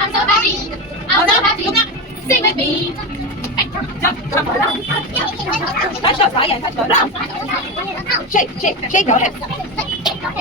I'm so happy. I'm so happy. Sing with me. Touch your body and touch your arm. Shake, shake, shake your hips. And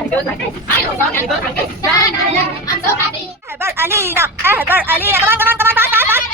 it goes like this. And it goes like this. I'm so happy. Ever Alina, Ever Alina. Come on, come on, come on, fast, fast, fast.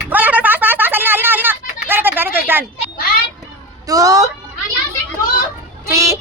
Come on, Ever, fast, fast, fast. Alina, Alina, Alina. Very good, very good. Done. 2, 3.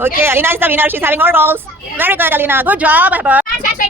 Okay, Alina is the winner. She's having more balls. Very good, Alina. Good job, Ever.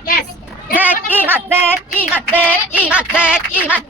Yes. Z, Iman, Z, Iman, Z, Iman, Z, Iman.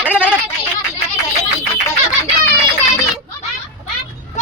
Very good, very good.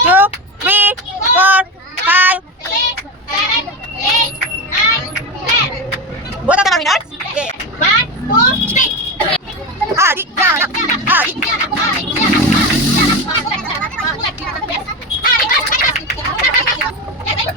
2, 3, 4, 5. Both of them are winners. Yeah. Adi, Jana, Adi.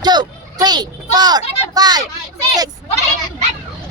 2, 3, 4, 5, 6,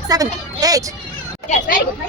7, 8. Yes, ready? 4, 5,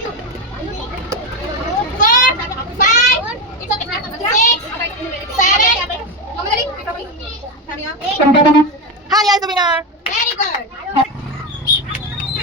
6, 7. Halia is the winner. Very good.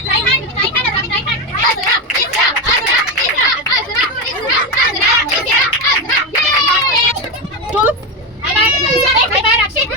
Right hand, Ravi, right hand. Azra. Yay! 2. Bye bye, Rakshit.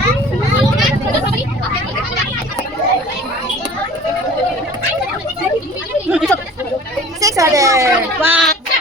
6 are there. 1.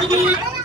Very good.